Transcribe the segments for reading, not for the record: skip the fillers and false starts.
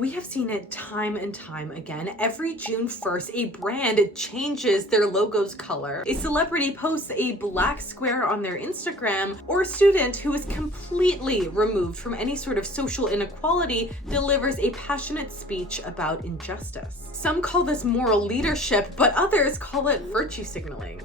We have seen it time and time again. Every June 1st, a brand changes their logo's color. A celebrity posts a black square on their Instagram, or a student who is completely removed from any sort of social inequality delivers a passionate speech about injustice. Some call this moral leadership, but others call it virtue signaling.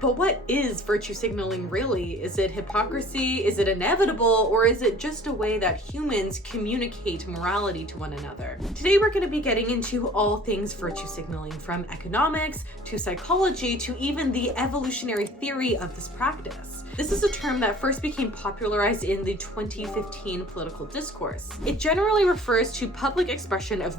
But what is virtue signaling really? Is it hypocrisy? Is it inevitable? Or is it just a way that humans communicate morality to one another? Today we're going to be getting into all things virtue signaling, from economics to psychology to even the evolutionary theory of this practice. This is a term that first became popularized in the 2015 political discourse. It generally refers to public expression of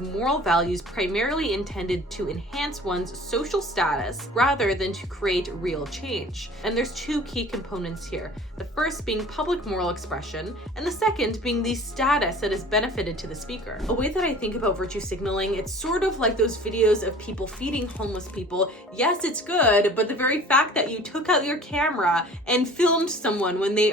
moral values primarily intended to enhance one's social status rather than to create real change. And there's two key components here. The first being public moral expression, and the second being the status that is benefited to the speaker. A way that I think about virtue signaling, it's sort of like those videos of people feeding homeless people. Yes, it's good, but the very fact that you took out your camera and filmed someone when they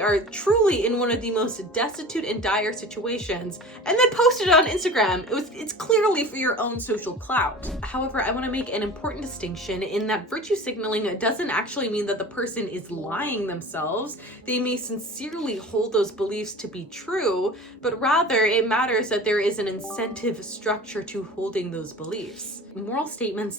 are truly in one of the most destitute and dire situations, and then posted it on Instagram, it's clearly for your own social clout. However, I want to make an important distinction in that virtue signaling doesn't actually mean that the person is lying themselves. They may sincerely hold those beliefs to be true, but rather it matters that there is an incentive structure to holding those beliefs. Moral statements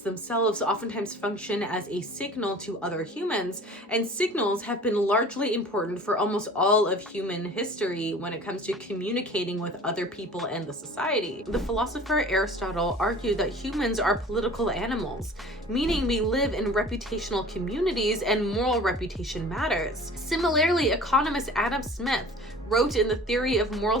themselves oftentimes function as a signal to other humans, and signals have been largely important for almost all of human history when it comes to communicating with other people and the society. The philosopher Aristotle argued that humans are political animals, meaning we live in reputational communities and moral reputation matters. Similarly, economist Adam Smith wrote in The Theory of Moral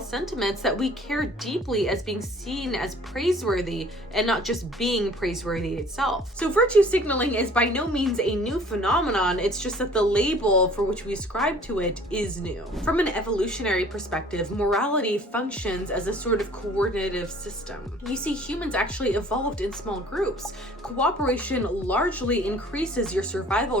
Sentiments that we care deeply as being seen as praiseworthy and not just being praiseworthy itself. So virtue signaling is by no means a new phenomenon, it's just that the label for which we ascribe to it is new. From an evolutionary perspective, morality functions as a sort of coordinative system. You see, humans actually evolved in small groups. Cooperation largely increases your survival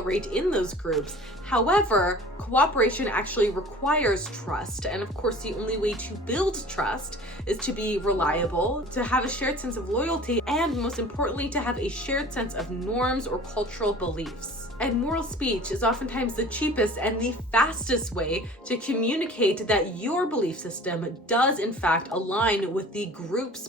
rate in those groups. However, cooperation actually requires trust. And of course, the only way to build trust is to be reliable, to have a shared sense of loyalty, and most importantly, to have a shared sense of norms or cultural beliefs. And moral speech is oftentimes the cheapest and the fastest way to communicate that your belief system does in fact align with the group's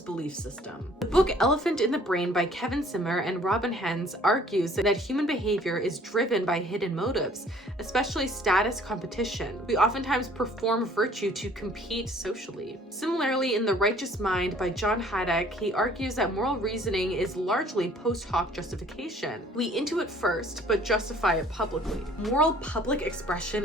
belief system. The book Elephant in the Brain by Kevin Simmer and Robin Hens argues that human behavior is driven by hidden motives, especially status competition. We oftentimes perform virtue to compete socially. Similarly, in The Righteous Mind by John Haddock, he argues that moral reasoning is largely post hoc justification. We intuit first, but justify it publicly. Moral public expression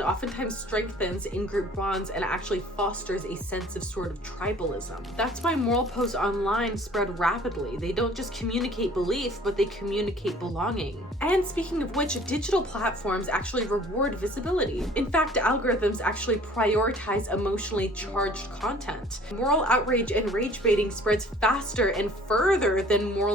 oftentimes strengthens in-group bonds and actually fosters a sense of sort of tribalism. That's why moral posts online spread rapidly. They don't just communicate belief, but they communicate belonging. And speaking of which, digital platforms actually reward visibility. In fact, algorithms actually prioritize emotionally charged content. Moral outrage and rage baiting spreads faster and further than moral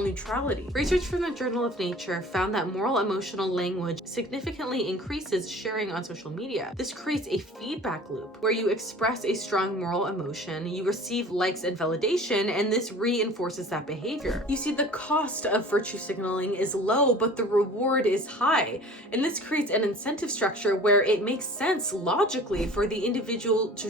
neutrality. Research from the Journal of Nature found that moral emotional language significantly increases sharing on social media. This creates a feedback loop where you express a strong moral emotion, you receive likes and validation, and this reinforces that behavior. You see, the cost of virtue signaling is low, but the reward is high. And this creates an incentive structure where it makes sense logically for the individual to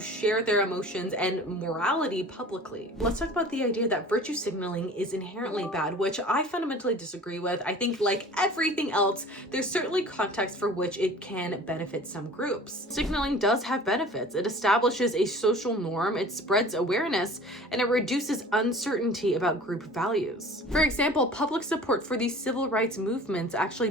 share their emotions and morality publicly. Let's talk about the idea that virtue signaling is inherently bad, which I fundamentally disagree with. I think, like everything else, there's certainly context for which it can benefit some groups. Signaling does have benefits. It establishes a social norm, it spreads awareness, and it reduces uncertainty about group values. For example, public support for these civil rights movements actually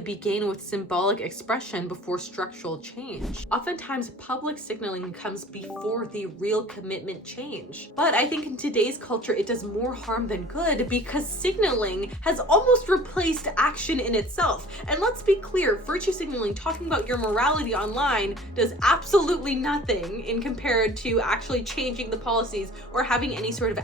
began with symbolic expression before structural change. Oftentimes, public signaling comes before the real commitment change. But I think in today's culture, it does more harm than good because signaling has almost replaced action in itself. And let's be clear, virtue signaling, talking about your morality online, does absolutely nothing in compared to actually changing the policies or having any sort of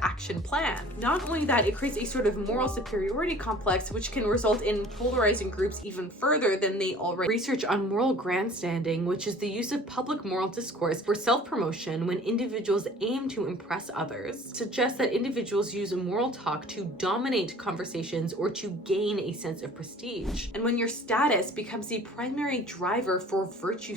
action plan. Not only that, it creates a sort of moral superiority complex, which can result in polarizing groups even further than they already. Research on moral grandstanding, which is the use of public moral discourse for self-promotion perception when individuals aim to impress others, suggests that individuals use moral talk to dominate conversations or to gain a sense of prestige. And when your status becomes the primary driver for virtue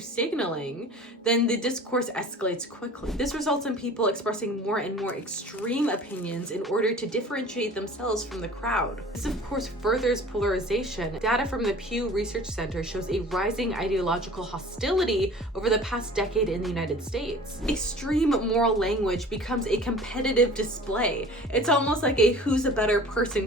signaling, then the discourse escalates quickly. This results in people expressing more and more extreme opinions in order to differentiate themselves from the crowd. This, of course, furthers polarization. Data from the Pew Research Center shows a rising ideological hostility over the past decade in the United States. Extreme moral language becomes a competitive display. It's almost like a who's a better person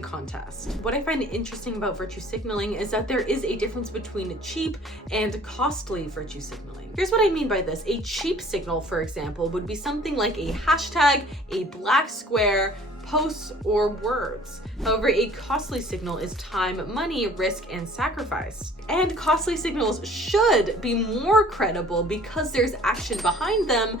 contest. What I find interesting about virtue signaling is that there is a difference between cheap and costly virtue signaling. Here's what I mean by this. A cheap signal, for example, would be something like a hashtag, a black square, posts, or words. However, a costly signal is time, money, risk, and sacrifice. And costly signals should be more credible because there's action behind them,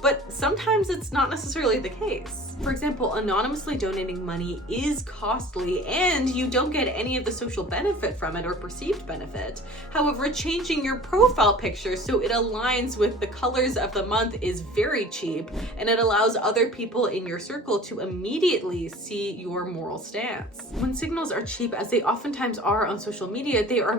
but sometimes it's not necessarily the case. For example, anonymously donating money is costly and you don't get any of the social benefit from it or perceived benefit. However, changing your profile picture so it aligns with the colors of the month is very cheap, and it allows other people in your circle to immediately see your moral stance. When signals are cheap, as they oftentimes are on social media, they are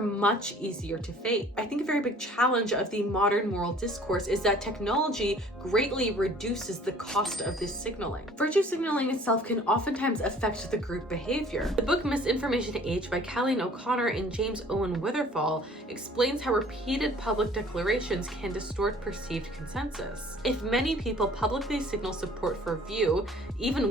much easier to fake. I think a very big challenge of the modern moral discourse is that technology greatly reduces the cost of this signaling. Virtue signaling itself can oftentimes affect the group behavior. The book Misinformation Age by Colleen O'Connor and James Owen Witherfall explains how repeated public declarations can distort perceived consensus. If many people publicly signal support for a view, even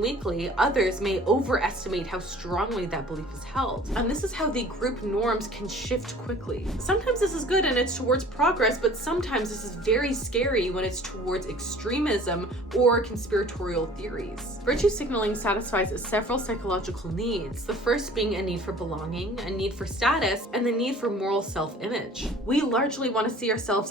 weakly, others may overestimate how strongly that belief is held. And this is how the group norms can shift quickly. Sometimes this is good and it's towards progress, but sometimes this is very scary when it's towards extremism or conspiratorial theories. Virtue signaling satisfies several psychological needs, the first being a need for belonging, a need for status, and the need for moral self-image. We largely want to see ourselves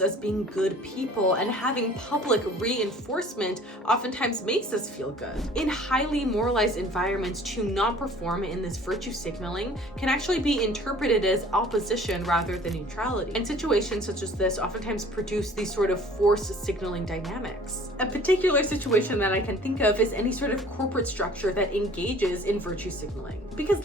as being good people, and having public reinforcement oftentimes makes us feel good. In highly moralized environments, to not perform in this virtue signaling can actually be interpreted as opposition rather than neutrality. And situations such as this oftentimes produce these sort of force signaling dynamics. A particular situation that I can think of is any sort of corporate structure that engages in virtue signaling. Because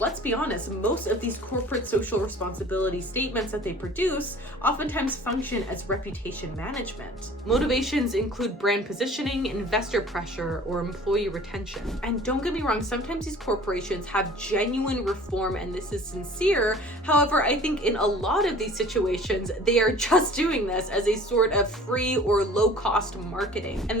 let's be honest, most of these corporate social responsibility statements that they produce oftentimes function as reputation management. Motivations include brand positioning, investor pressure, or employee retention. And don't get me wrong, sometimes these corporations have genuine reform and this is sincere. However, I think in a lot of these situations, they are just doing this as a sort of free or low-cost marketing. And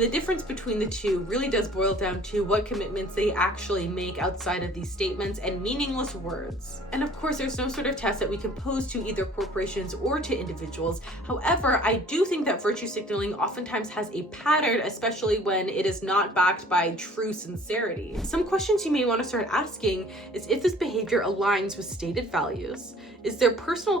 the difference between the two really does boil down to what commitments they actually make outside of these statements and meaningless words. And of course, there's no sort of test that we can pose to either corporations or to individuals. However, I do think that virtue signaling oftentimes has a pattern, especially when it is not backed by true sincerity. Some questions you may want to start asking is if this behavior aligns with stated values, is there personal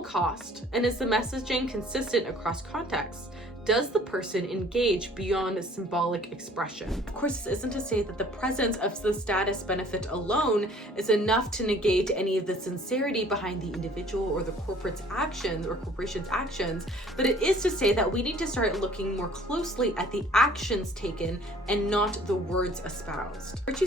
cost, and is the messaging consistent across contexts? Does the person engage beyond symbolic expression? Of course, this isn't to say that the presence of the status benefit alone is enough to negate any of the sincerity behind the individual or the corporate's actions or corporation's actions, but it is to say that we need to start looking more closely at the actions taken and not the words espoused. Virtue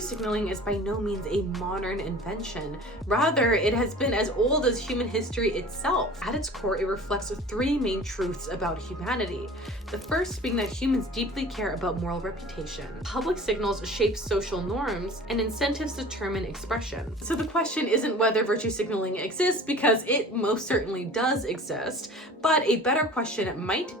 signaling is by no means a modern invention. Rather, it has been as old as human history itself. At its core, it reflects three main truths about humanity. The first being that humans deeply care about moral reputation. Public signals shape social norms, and incentives determine expression. So the question isn't whether virtue signaling exists, because it most certainly does exist, but a better question might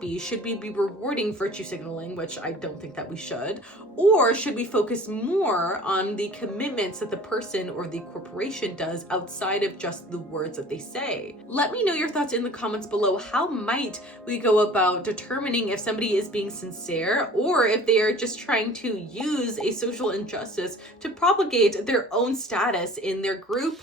be, should we be rewarding virtue signaling, which I don't think that we should, or should we focus more on the commitments that the person or the corporation does outside of just the words that they say? Let me know your thoughts in the comments below. How might we go about determining if somebody is being sincere or if they are just trying to use a social injustice to propagate their own status in their group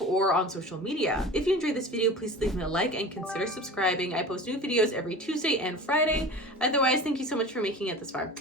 or on social media? If you enjoyed this video, please leave me a like and consider subscribing. I post new videos every Tuesday and Friday. Otherwise, thank you so much for making it this far.